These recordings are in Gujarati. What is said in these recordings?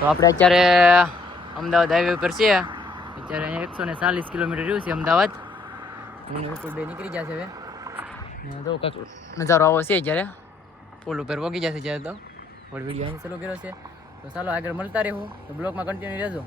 તો આપણે અત્યારે અમદાવાદ હાઈવે ઉપર છે. અત્યારે અહીંયા 140 કિલોમીટર રહ્યું છે અમદાવાદ. એની ઉપર બે નીકળી જશે હવે. ને તો કાંક નજારો આવો છે જ્યારે પુલ ઉપર પહોંચી જશે જ્યારે તો પણ વિડીયો અહીં ચાલુ કર્યો છે. તો ચાલો આગળ મળતા રહેવું, તો બ્લોગમાં કન્ટિન્યુ રહેજો.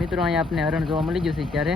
મિત્રો અહીંયા આપણે હરણ જોવા મળી જશે ત્યારે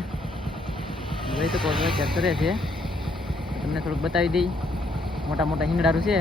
જોઈ શકો છો ચેક કરે છે. તમને થોડુંક બતાવી દઈ. મોટા મોટા હિંગડારું છે.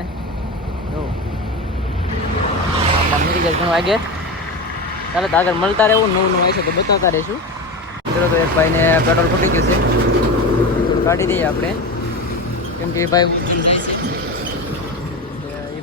જો આપણે નીકળી જાય ઘણું આગળ. ચાલો તો આગળ મળતા રહેવું, નવું આવશે તો બતાવતા રહીશું. મિત્રો તો એક ભાઈને પેટ્રોલ ફૂટી ગયું છે, થોડું કાઢી દઈએ આપણે, કેમ કે એ ભાઈ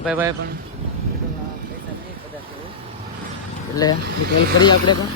પણ પૈસા નહીં કદાચ એટલે હેલ્પ કરીએ આપણે પણ.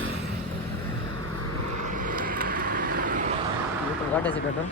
કાઢે છે પેટ્રોલ.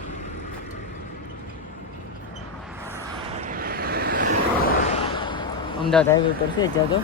અમદાવાદ હાઈવે ઉપર છે જ્યાં તો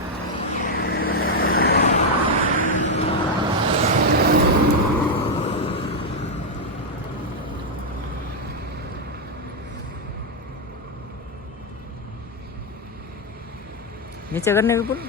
નીચે કરને વિપુલ.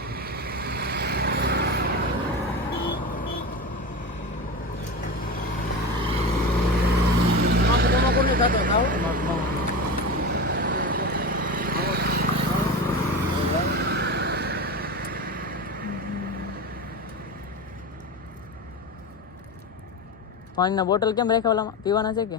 પાણીના બોટલ કેમ રાખ્યા ઓલામાં? પીવાના છે કે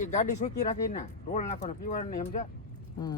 એ ગાડી સૂકી રાખી ને ઢોળ નાખવાનો, પીવાનું નહીં સમજા.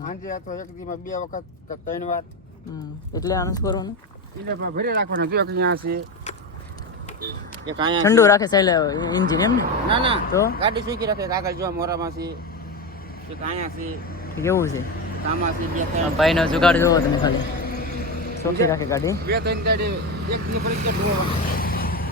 સાંજે અથવા એક દીમાં 2 વખત કે 3 વાર એટલે આનંદ કરવાનું. એટલે ભરી રાખવાનો. જો અહીંયા છે એક અહીંયા ઠંડુ રાખે સાઈલે એન્જિન એમ ને? ના ના, તો ગાડી સૂકી રાખે. કાગળ જો મોરામાં છે, એક અહીંયા છે, કેવું છે આમાં છે. 2-3 ભાઈનો જુગાડ જોવો તમે ખાલી. સૂકી રાખે ગાડી. 2-3 ગાડી એક દી ભરી કે ઢોળ.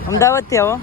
અમદાવાદ થી આવો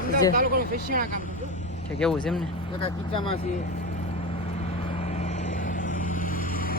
અમદાવાદ તાલુકાનું ફેશિયાળા કામ થતું છે. કેવું છે એમ ને? એક આ કિચ્ચામાં છે,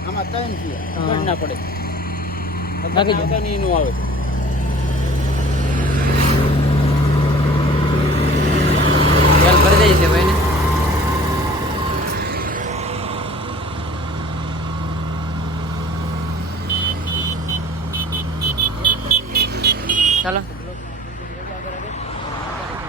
આમાં 3 છે. ખબર ના પડે નાખી દો. નું આવે છે. તેલ ભરી દઈએ છે ભાઈને. ચાલો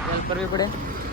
હેલ્પ કરવી પડે,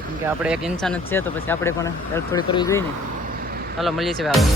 કેમ કે આપણે એક ઇન્સાન જ છે તો પછી આપણે પણ હેલ્પ થોડી કરવી જોઈએ ને. ચાલો મળીએ છીએ આગળ.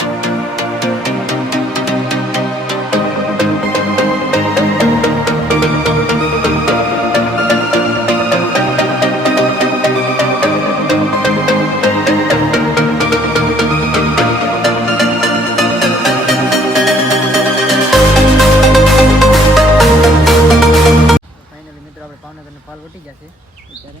પાલ વટી જશે અત્યારે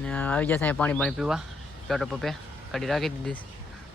ને આવી જશે અહીં પાણી પીવા. પેટો પપ્પે ગાડી રાખી દીધી.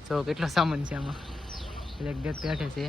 જો કેટલો સામાન છે આમાં. એક બેગ બેઠે છે.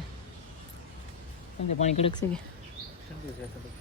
કેમ કે પાણી કડક છે કે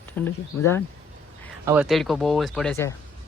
ઠંડુ છે? મજા આવે ને? હવે તેડકો બહુ જ પડે છે.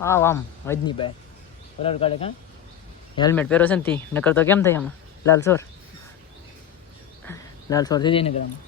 આમ વજની ભાઈ પલાડ કાઢે. કાં હેલ્મેટ પહેરો છે ને તી નકર તો કેમ થાય આમાં? લાલ સોર થઈ જાય નકર આમાં.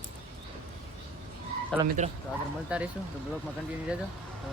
ચાલો મિત્રો તો આગળ મળતા રહીશું, તો બ્લોગમાં કન્ટિન્યુ રહેજો. તો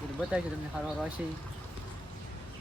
બધું બતાવીશું તમને. સારો હશે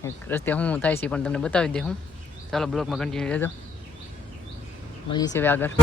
એક રસ્તે શું થાય છે પણ તમને બતાવી દે હું. ચાલો બ્લોગમાં કન્ટિન્યુ રહેજો, મળીએ છીએ હવે આગળ.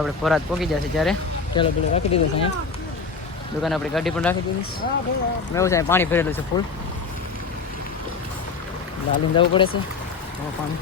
આપણે ફરાદ પહોંચી જશે ત્યારે. ચાલો પેલો રાખી દીધો છે અહીંયા દુકાન. આપણી ગાડી પણ રાખી દીધી. મેં એવું છે પાણી ભરેલું છે ફૂલ. લાલીને જવું પડે છે પાણી.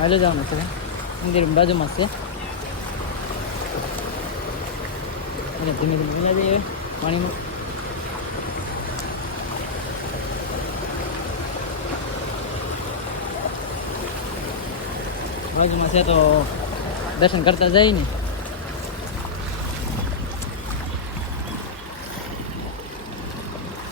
હાલે જવાનું છે મંદિર બાજુમાં જ છે. અને ધીમે ધીમે જઈએ પાણીમાં. બાજુમાં છે તો દર્શન કરતા જાય ને.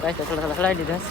ભાઈ તો થોડા હલાવી દીધા છે.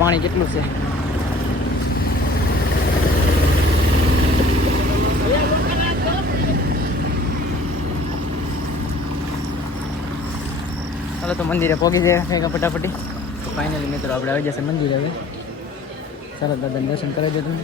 પાણી કેટલું છે. ચાલો તો મંદિરે પહોંચી જાય ફટાફટી. તો ફાઇનલી મિત્રો આપણે આવી જશે મંદિરે હવે. ચાલો દાદાને દર્શન કરાવી દો તમે.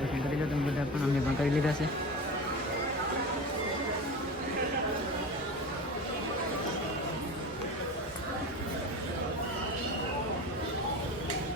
દર્શન કરી દો તમે બધા પણ, અમને પણ કરી લીધા છે.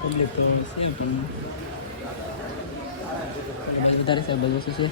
પબ્લિક તો છે પણ વધારે છે, બધું વસ્તુ છે.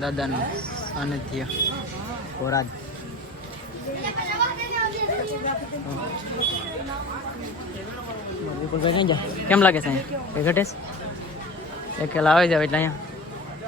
દાદાનું સાનિધ્ય ખોરાક. કેમ લાગે છે અહીંયા કઈ ઘટે છે? એકેલા આવી જાવ એટલે અહીંયા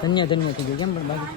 ધન્ય ધન્ય થઈ ગયું. કેમ પણ બાકી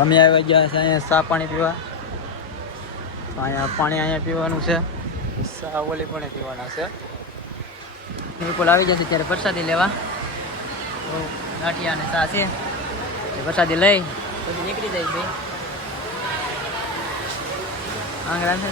અમે આવી ગયા છે અહીંયા ચા પાણી પીવા. અહીંયા પાણી અહીંયા પીવાનું છે, ચા ઓલી પણ પીવાના છે. નિકોલ આવી જશે ત્યારે પ્રસાદી લેવા. તો ગાંઠિયા અને ચા છે એ પ્રસાદી લઈ પછી નીકળી જાય ભાઈ આંગળા છે.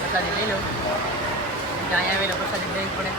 પ્રસાદી લઈ લો, અહીંયા આવેલો પ્રસાદી લેવી પડે.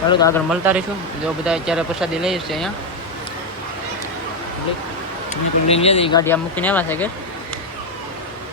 ચાલો તો આગળ મળતા રહીશું. જો બધા અત્યારે પ્રસાદી લઈએ છે અહીંયા ગાડી આ મૂકીને આવ્યા છે કે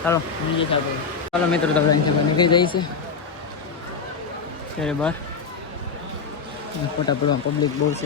ચાલો બીજી સાહેબ. ચાલો મિત્રો તો આપણે નીકળી જાય છે ત્યારે બહાર. ફોટા પડવા પબ્લિક બહુ છે,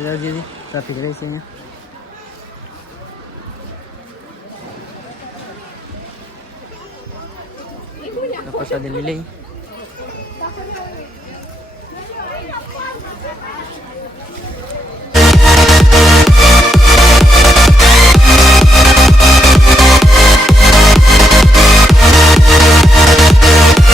ટ્રાફિક રહે છે અહીંયા. પ્રસાદી લઈ લઈ.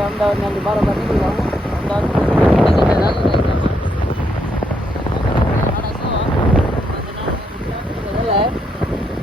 અમદાવાદની બરાબર નીકળી જાઉં.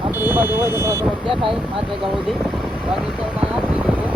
આપણી એ બાજુ હોય તો થોડો દેખાય 5 વાગ્યા સુધી. બાકી છે આપી દીધું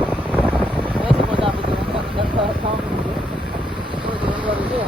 બેસી પોતા આપી દીધું છે.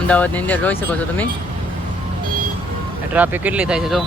અમદાવાદની અંદર જોઈ શકો છો તમે ટ્રાફિક કેટલી થાય છે. તો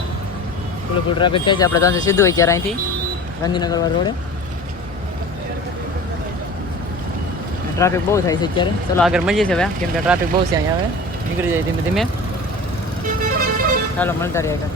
ફૂલ ટ્રાફિક થાય છે. આપણે ત્યાં સીધું હોય ત્યારે અહીંથી ગાંધીનગર વાળા રોડે ટ્રાફિક બહુ થાય છે અત્યારે. ચલો આગળ મળીએ છીએ હવે, કેમ કે ટ્રાફિક બહુ છે અહીંયા. હવે નીકળી જાય ધીમે ધીમે. ચાલો મળતા રહીએ આગળ.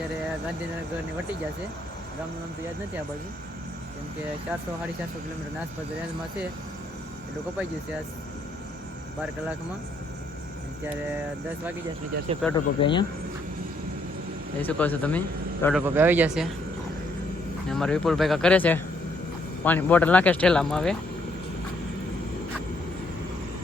અત્યારે ગાંધીનગરની વટી જશે. ગામનું નામ તો યાદ નથી આ બાજુ, કેમ કે 400-450 કિલોમીટરની આસપાસ રેન્જમાં છે. એટલું કપાઈ ગયું છે આ 12 કલાકમાં. અત્યારે 10 વાગી જશે ને ત્યારે પેટ્રોલ પંપે અહીંયા એ શું કહો છો તમે, પેટ્રોલ પંપે આવી જશે. ને અમારા વિપુલભાઈ કા કરે છે, પાણી બોટલ નાખે સ્ટેલામાં આવે.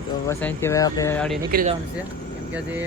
તો બસ અહીંથી હવે આપણે ગાડી નીકળી જવાનું છે, કેમ કે હજી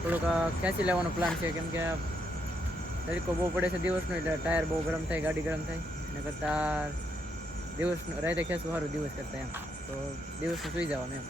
થોડુંક ખેંચી લેવાનો પ્લાન છે, કેમ કે તડકો બહુ પડે છે દિવસનો, એટલે ટાયર બહુ ગરમ થાય, ગાડી ગરમ થાય. એના કરતાં દિવસનું રાતે ખેંચવું સારું દિવસ કરતાં એમ. તો દિવસનું સુઈ જવાનું એમ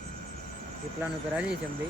એ પ્લાન ઉપર હાલીએ છીએ અમે.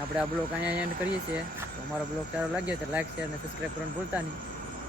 આપણે આ બ્લોગ અહીંયા એન્ડ કરીએ છીએ. તો અમારો બ્લોગ સારો લાગ્યો તો લાઈક શેર અને સબસ્ક્રાઈબ કરવાનું ભૂલતા નહીં.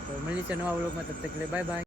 તો મળીએ છીએ નવા બ્લોગમાં, તબ તક લે બાય બાય.